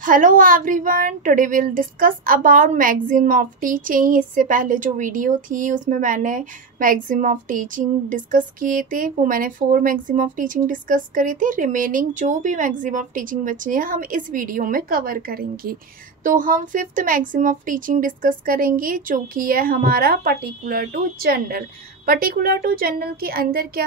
Hello everyone, today will discuss about magazine of teaching. इससे पहले जो वीडियो थी उसमें मैंने मैगजीन ऑफ टीचिंग डिस्कस किए थे। वो मैंने 4 मैगजीन ऑफ टीचिंग डिस्कस करे थे। रिमेनिंग जो भी मैगजीन ऑफ टीचिंग बचे हैं हम इस वीडियो में कवर करेंगे। तो हम 5th magazine of teaching discuss करेंगे, जो कि है हमारा particular to general. Particular to general के अंदर क्या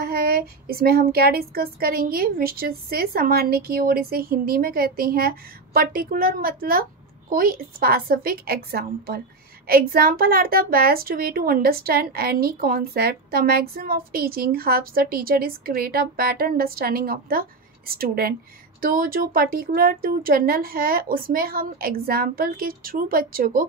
है, इसमें हम क्या डिस्कस करेंगे, विशिष्ट से सामान्य की ओर इसे हिंदी में कहते हैं। पर्टिकुलर मतलब कोई specific example. Example are the best way to understand any concept. The maxim of teaching helps the teacher is create a better understanding of the student. तो जो पर्टिकुलर टू जनरल है उसमें हम एग्जाम्पल के through बच्चों को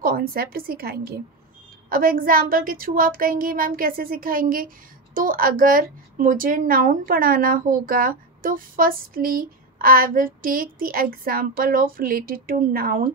concept सिखाएंगे। अब एग्जाम्पल के थ्रू आप कहेंगे मैम कैसे सिखाएंगे, तो अगर मुझे नाउन पढ़ाना होगा तो firstly I will take the example of related to noun,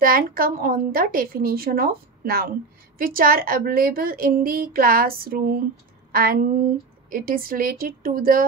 then come on the definition of noun, which are available in the classroom and it is related to the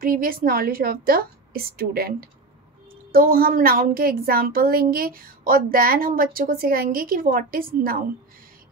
previous knowledge of the student. तो हम noun के example लेंगे और then हम बच्चों को सिखाएंगे कि व्हाट इज़ नाउन।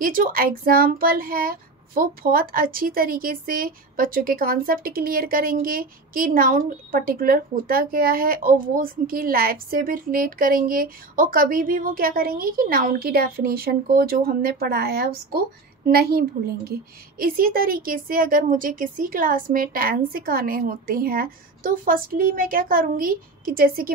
ये जो एग्जाम्पल है वो बहुत अच्छी तरीके से बच्चों के कॉन्सेप्ट क्लियर करेंगे कि नाउन पर्टिकुलर होता क्या है, और वो उनकी लाइफ से भी रिलेट करेंगे। और कभी भी वो क्या करेंगे कि नाउन की डेफिनेशन को जो हमने पढ़ाया है उसको नहीं भूलेंगे। इसी तरीके से अगर मुझे किसी क्लास में टेंस सिखाने होते हैं तो फर्स्टली मैं क्या करूँगी कि जैसे कि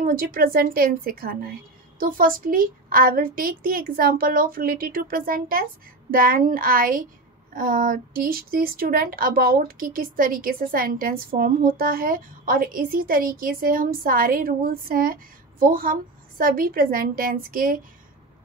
मुझे प्रेजेंट टेंस सिखाना है तो firstly I will take the example of related to present tense, then I teach the student about कि किस तरीके से सेंटेंस फॉर्म होता है। और इसी तरीके से हम सारे रूल्स हैं वो हम सभी प्रेजेंट टेंस के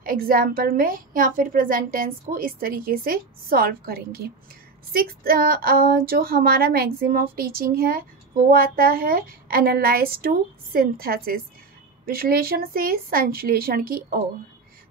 एग्जाम्पल में या फिर प्रेजेंट टेंस को इस तरीके से सॉल्व करेंगे। 6th जो हमारा मैगजीन ऑफ टीचिंग है वो आता है एनालाइज टू सिंथेसिस, विश्लेषण से संश्लेषण की ओर।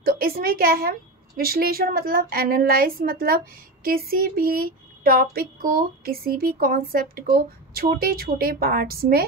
तो इसमें क्या है, विश्लेषण मतलब एनालाइज मतलब किसी भी टॉपिक को, किसी भी कॉन्सेप्ट को छोटे छोटे पार्ट्स में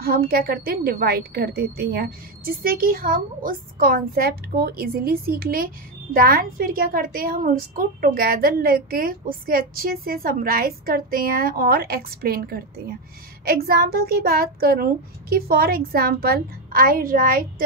हम क्या करते हैं, डिवाइड कर देते हैं, जिससे कि हम उस कॉन्सेप्ट को इजीली सीख ले। दैन फिर क्या करते हैं, हम उसको टुगेदर लेके उसके अच्छे से समराइज करते हैं और एक्सप्लेन करते हैं। एग्जाम्पल की बात करूं कि for example I right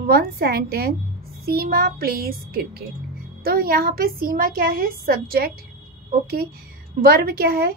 1 sentence, Seema pledge cricket. तो यहाँ पे सीमा क्या है, सब्जेक्ट, ओके। वर्ब क्या है,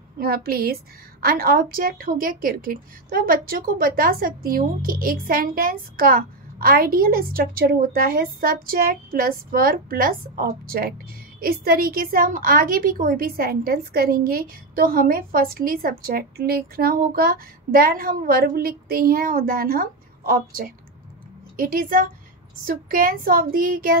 प्लेस, एंड ऑब्जेक्ट हो गया क्रिकेट। तो मैं बच्चों को बता सकती हूँ कि एक सेंटेंस का आइडियल स्ट्रक्चर होता है subject plus verb plus object. इस तरीके से हम आगे भी कोई भी सेंटेंस करेंगे तो हमें फर्स्टली सब्जेक्ट लिखना होगा, देन हम वर्ब लिखते हैं और देन हम object. It is a sequence of the कह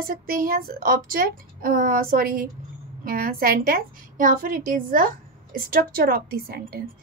सकते हैं ऑब्जेक्ट सेंटेंस, या फिर it is a structure of the sentence.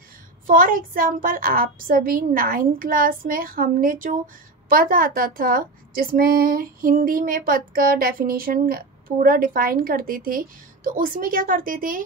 For example आप सभी 9th क्लास में हमने जो पद आता था जिसमें हिंदी में पद का डेफिनेशन पूरा डिफाइन करते थे, तो उसमें क्या करते थे,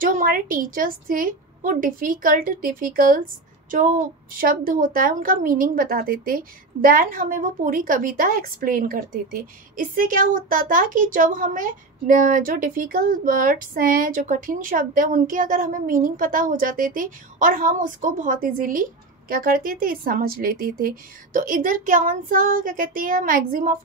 जो हमारे टीचर्स थे वो डिफ़िकल्ट जो शब्द होता है उनका मीनिंग बता देते, देन हमें वो पूरी कविता एक्सप्लेन करते थे। इससे क्या होता था कि जब हमें जो डिफ़िकल्ट वर्ड्स हैं, जो कठिन शब्द हैं, उनके अगर हमें मीनिंग पता हो जाते थे और हम उसको बहुत इजीली क्या करते थे, समझ लेते थे। तो इधर कौन सा क्या कहते हैं मैगजीन ऑफ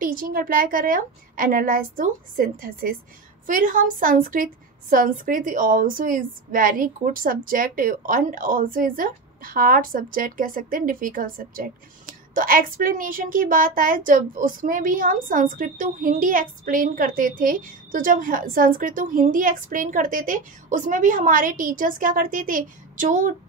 टीचिंग अप्लाई कर रहे हैं हम, एनालाइज टू सिंथेसिस। फिर हम Sanskrit also is very good subject and also is a hard subject, कह सकते हैं डिफ़िकल्ट सब्जेक्ट। तो एक्सप्लेनेशन की बात आए, जब उसमें भी हम संस्कृत टू हिंदी एक्सप्लेन करते थे, तो जब संस्कृत टू हिंदी एक्सप्लेन करते थे उसमें भी हमारे टीचर्स क्या करते थे, जो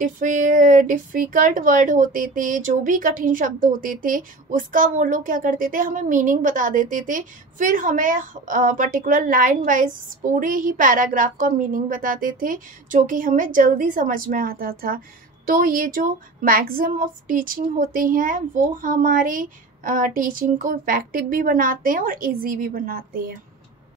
डिफ़िकल्ट वर्ड होते थे, जो भी कठिन शब्द होते थे, उसका वो लोग क्या करते थे, हमें मीनिंग बता देते थे। फिर हमें पर्टिकुलर लाइन वाइज पूरे ही पैराग्राफ का मीनिंग बताते थे, जो कि हमें जल्दी समझ में आता था। तो ये जो मैगजीन ऑफ टीचिंग होते हैं वो हमारी टीचिंग को इफ़ेक्टिव भी बनाते हैं और इजी भी बनाते हैं।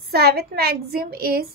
7th magazine is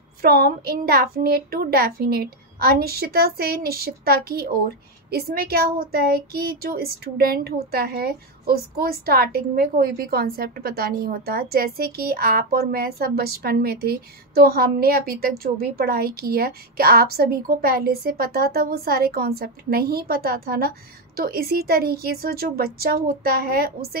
from indefinite to definite, अनिश्चितता से निश्चितता की ओर। इसमें क्या होता है कि जो स्टूडेंट होता है उसको स्टार्टिंग में कोई भी कॉन्सेप्ट पता नहीं होता। जैसे कि आप और मैं सब बचपन में थे, तो हमने अभी तक जो भी पढ़ाई की है, कि आप सभी को पहले से पता था वो सारे कॉन्सेप्ट? नहीं पता था ना। तो इसी तरीके से जो बच्चा होता है उसे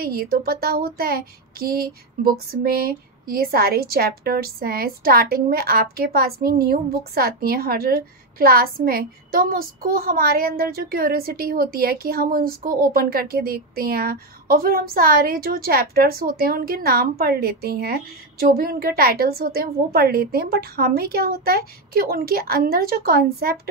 ये तो पता होता है कि बुक्स में ये सारे चैप्टर्स हैं। स्टार्टिंग में आपके पास में न्यू बुक्स आती हैं हर क्लास में, तो हम उसको, हमारे अंदर जो क्यूरियोसिटी होती है कि हम उसको ओपन करके देखते हैं और फिर हम सारे जो चैप्टर्स होते हैं उनके नाम पढ़ लेते हैं, जो भी उनके टाइटल्स होते हैं वो पढ़ लेते हैं। बट हमें क्या होता है कि उनके अंदर जो कॉन्सेप्ट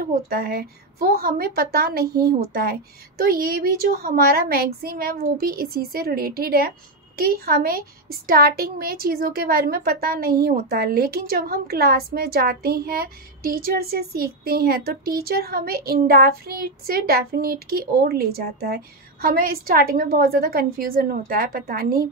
होता है वो हमें पता नहीं होता है। तो ये भी जो हमारा मैगज़ीन है वो भी इसी से रिलेटेड है कि हमें स्टार्टिंग में चीज़ों के बारे में पता नहीं होता, लेकिन जब हम क्लास में जाते हैं, टीचर से सीखते हैं, तो टीचर हमें इंडेफिनिट से डेफिनिट की ओर ले जाता है। हमें स्टार्टिंग में बहुत ज़्यादा कन्फ्यूज़न होता है, पता नहीं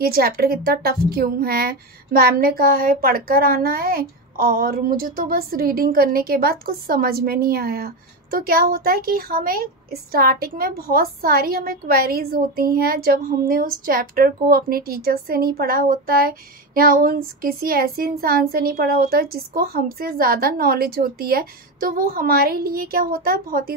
ये चैप्टर कितना टफ़ क्यों है, मैम ने कहा है पढ़कर आना है और मुझे तो बस रीडिंग करने के बाद कुछ समझ में नहीं आया। तो क्या होता है कि हमें स्टार्टिंग में बहुत सारी हमें क्वेरीज़ होती हैं जब हमने उस चैप्टर को अपने टीचर से नहीं पढ़ा होता है या उन किसी ऐसे इंसान से नहीं पढ़ा होता है जिसको हमसे ज़्यादा नॉलेज होती है। तो वो हमारे लिए क्या होता है, बहुत ही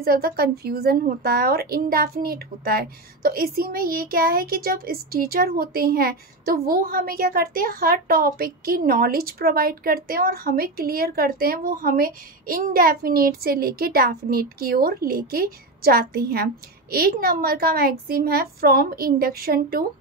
ज़्यादा कन्फ्यूज़न होता है और इनडेफिनिट होता है। तो इसी में ये क्या है कि जब इस टीचर होते हैं तो वो हमें क्या करते हैं, हर टॉपिक की नॉलेज प्रोवाइड करते हैं और हमें क्लियर करते हैं। वो हमें इनडेफिनिट से लेके डेफिनिट की ओर लेके जाते हैं। 8 नंबर का मैक्सिम है फ्रॉम इंडक्शन टू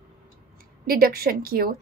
डिडक्शन की ओर।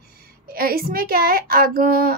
इसमें क्या है,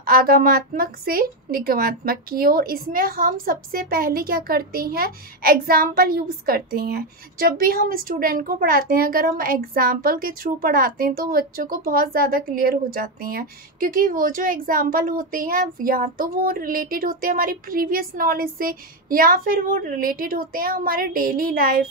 आगमात्मक से निगमात्मक की ओर। इसमें हम सबसे पहले क्या करते हैं, एग्जाम्पल यूज़ करते हैं। जब भी हम स्टूडेंट को पढ़ाते हैं, अगर हम एग्जाम्पल के थ्रू पढ़ाते हैं तो बच्चों को बहुत ज़्यादा क्लियर हो जाते हैं, क्योंकि वो जो एग्जाम्पल होते हैं या तो वो रिलेटेड होते हैं हमारी प्रीवियस नॉलेज से, या फिर वो रिलेटेड होते हैं हमारे डेली लाइफ,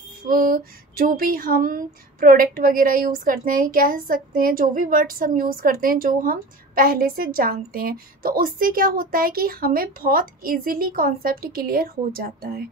जो भी हम प्रोडक्ट वगैरह यूज़ करते हैं, कह सकते हैं जो भी वर्ड्स हम यूज़ करते हैं जो हम पहले से जानते हैं। तो उससे क्या होता है कि हमें बहुत इजीली कॉन्सेप्ट क्लियर हो जाता है।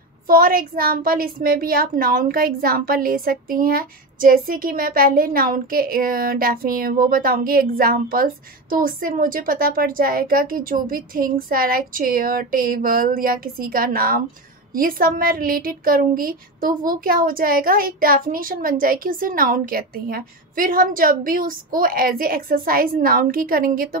फॉर एग्ज़ाम्पल इसमें भी आप नाउन का एग्ज़ाम्पल ले सकती हैं। जैसे कि मैं पहले नाउन के वो बताऊंगी एग्ज़ाम्पल्स, तो उससे मुझे पता पड़ जाएगा कि जो भी थिंग्स है लाइक चेयर, टेबल या किसी का नाम, ये सब मैं रिलेटेड करूँगी तो वो क्या हो जाएगा, एक डेफिनेशन बन जाएगी, उसे नाउन कहते हैं। फिर हम जब भी उसको एज ए एक्सरसाइज नाउन की करेंगे तो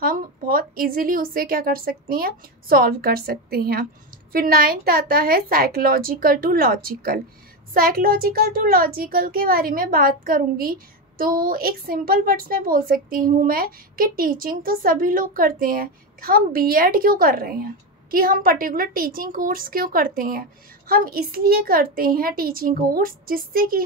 हम बहुत इजीली उससे क्या कर सकते हैं, सॉल्व कर सकते हैं। फिर 9th आता है psychological to logical. Psychological to logical के बारे में बात करूँगी तो एक सिंपल वर्ड्स में बोल सकती हूँ मैं कि टीचिंग तो सभी लोग करते हैं। हम बीएड क्यों कर रहे हैं, कि हम पर्टिकुलर टीचिंग कोर्स क्यों करते हैं? हम इसलिए करते हैं टीचिंग कोर्स जिससे कि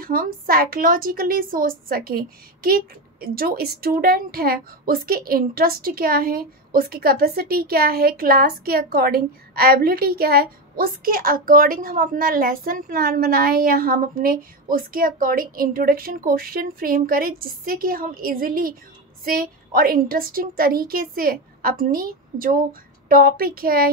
हम साइकोलॉजिकली सोच सकें कि जो स्टूडेंट है उसके इंटरेस्ट क्या है, उसकी कैपेसिटी क्या है, क्लास के अकॉर्डिंग एबिलिटी क्या है, उसके अकॉर्डिंग हम अपना लेसन प्लान बनाएं या हम अपने उसके अकॉर्डिंग इंट्रोडक्शन क्वेश्चन फ्रेम करें, जिससे कि हम इजीली से और इंटरेस्टिंग तरीके से अपनी जो टॉपिक है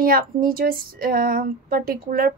या अपनी जो पर्टिकुलर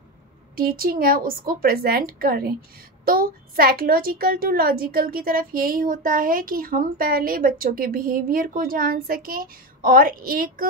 टीचिंग है उसको प्रेजेंट करें। तो साइकोलॉजिकल टू लॉजिकल की तरफ यही होता है कि हम पहले बच्चों के बिहेवियर को जान सकें और एक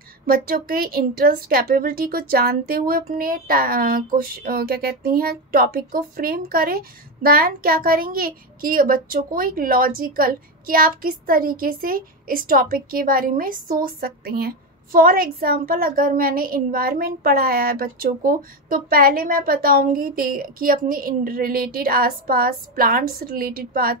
बच्चों के इंटरेस्ट कैपेबिलिटी को जानते हुए अपने क्या कहती हैं टॉपिक को फ्रेम करें। दैन क्या करेंगे कि बच्चों को एक लॉजिकल, कि आप किस तरीके से इस टॉपिक के बारे में सोच सकते हैं। फॉर एग्ज़ाम्पल अगर मैंने इन्वायरमेंट पढ़ाया है बच्चों को, तो पहले मैं बताऊंगी कि अपनी रिलेटेड आसपास प्लांट्स रिलेटेड बात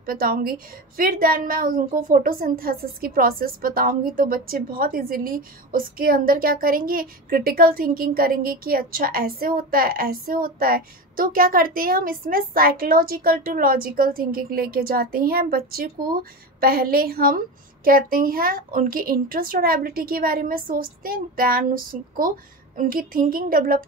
बताऊंगी। फिर देन मैं उनको फोटोसिंथेसिस की प्रोसेस बताऊंगी, तो बच्चे बहुत इजीली उसके अंदर क्या करेंगे, क्रिटिकल थिंकिंग करेंगे कि अच्छा ऐसे होता है, ऐसे होता है। तो क्या करते हैं हम इसमें साइकोलॉजिकल टू लॉजिकल थिंकिंग लेके जाते हैं बच्चे को। पहले हम कहते हैं उनकी इंटरेस्ट और एबिलिटी के बारे में सोचते हैं, दैन उसको उनकी थिंकिंग डेवलप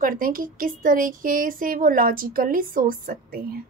करते हैं कि किस तरीके से वो लॉजिकली सोच सकते हैं।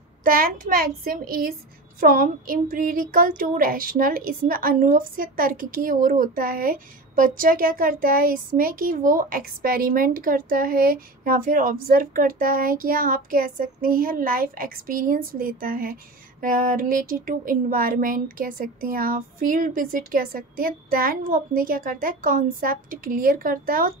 10th maxim is from empirical to rational. इसमें अनुभव से तर्क की ओर होता है। बच्चा क्या करता है इसमें कि वो एक्सपेरिमेंट करता है या फिर ऑब्ज़र्व करता है कि आप कह सकते हैं लाइफ एक्सपीरियंस लेता है, रिलेटेड टू इन्वायरमेंट कह सकते हैं आप, फील्ड विजिट कह सकते हैं। दैन वो अपने क्या करता है कॉन्सेप्ट क्लियर करता है और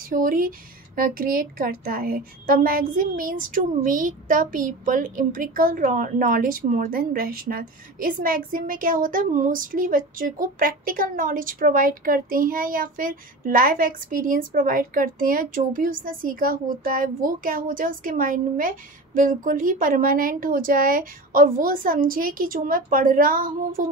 थ्योरी क्रिएट करता है। The magazine means to make the people empirical knowledge more than rational. इस मैगज़ीन में क्या होता है मोस्टली बच्चे को प्रैक्टिकल नॉलेज प्रोवाइड करते हैं या फिर लाइव एक्सपीरियंस प्रोवाइड करते हैं। जो भी उसने सीखा होता है वो क्या हो जाए उसके माइंड में बिल्कुल ही परमानेंट हो जाए और वो समझे कि जो मैं पढ़ रहा हूँ वो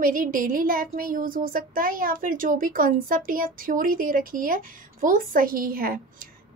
मेरी डेली लाइफ में यूज़ हो सकता है या फिर जो भी कॉन्सेप्ट या थ्योरी दे रखी है वो सही है।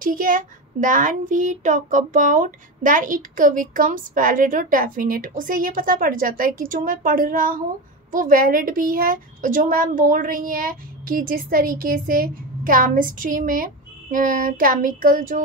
ठीक है, then we talk about that it becomes valid और डेफिनेट। उसे ये पता पड़ जाता है कि जो मैं पढ़ रहा हूँ वो वैलिड भी है और जो मैम बोल रही हैं कि जिस तरीके से केमिस्ट्री में केमिकल जो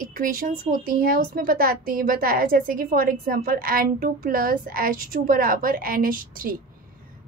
इक्वेशंस होती हैं उसमें बताया जैसे कि for example N2 + H2 = NH3।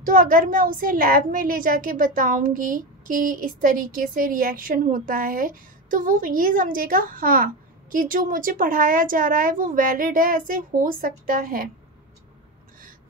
तो अगर मैं उसे लैब में ले जाके बताऊंगी कि इस तरीके से रिएक्शन होता है तो वो ये समझेगा हाँ कि जो मुझे पढ़ाया जा रहा है वो वैलिड है, ऐसे हो सकता है।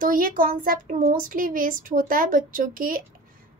तो ये कॉन्सेप्ट मोस्टली वेस्ट होता है बच्चों के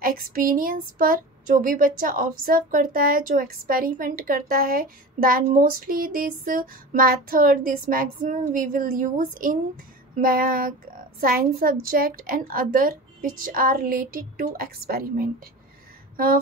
एक्सपीरियंस पर। जो भी बच्चा ऑब्जर्व करता है, जो एक्सपेरिमेंट करता है, then mostly this method this maximum we will use in science subject and other which are related to experiment.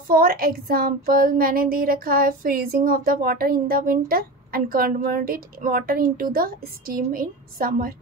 For example मैंने दे रखा है freezing of the water in the winter and converted water into the steam in summer.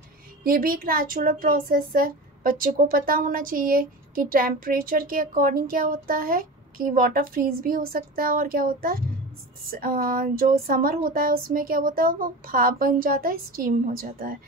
ये भी एक natural process है। बच्चे को पता होना चाहिए कि टेम्परेचर के अकॉर्डिंग क्या होता है कि वाटर फ्रीज भी हो सकता है और क्या होता है जो समर होता है उसमें क्या होता है वो भाप बन जाता है, स्टीम हो जाता है।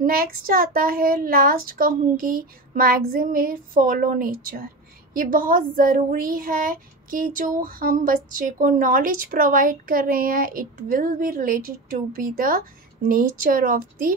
नेक्स्ट आता है लास्ट कहूँगी मैगज़ीन में फॉलो नेचर। ये बहुत ज़रूरी है कि जो हम बच्चे को नॉलेज प्रोवाइड कर रहे हैं it will be related to be the nature of the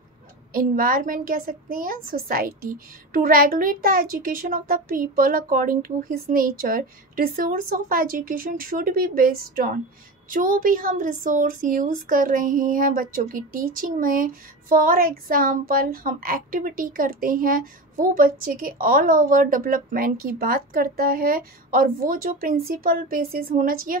environment कह सकते हैं society. To regulate the education of the people according to his nature, resource of education should be based on. जो भी हम resource use कर रहे हैं बच्चों की टीचिंग में, फॉर एग्ज़ाम्पल हम एक्टिविटी करते हैं वो बच्चे के ऑल ओवर डेवलपमेंट की बात करता है और वो जो प्रिंसिपल बेसिस होना चाहिए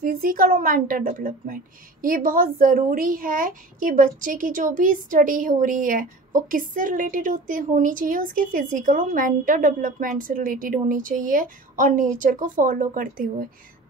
फिज़िकल और मेंटल डेवलपमेंट। ये बहुत ज़रूरी है कि बच्चे की जो भी स्टडी हो रही है वो किससे रिलेटेड होनी चाहिए, उसके फिज़िकल और मेंटल डेवलपमेंट से रिलेटेड होनी चाहिए और नेचर को फॉलो करते हुए।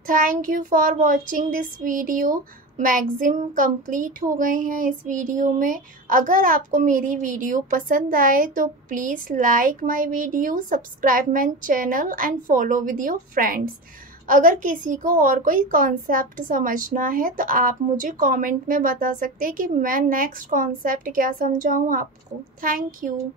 Thank you for watching this video. Magazine complete हो गए हैं इस वीडियो में। अगर आपको मेरी वीडियो पसंद आए तो please like my video, subscribe my channel and follow with your friends. अगर किसी को और कोई कॉन्सेप्ट समझना है तो आप मुझे कमेंट में बता सकते हैं कि मैं नेक्स्ट कॉन्सेप्ट क्या समझाऊँ आपको। Thank you.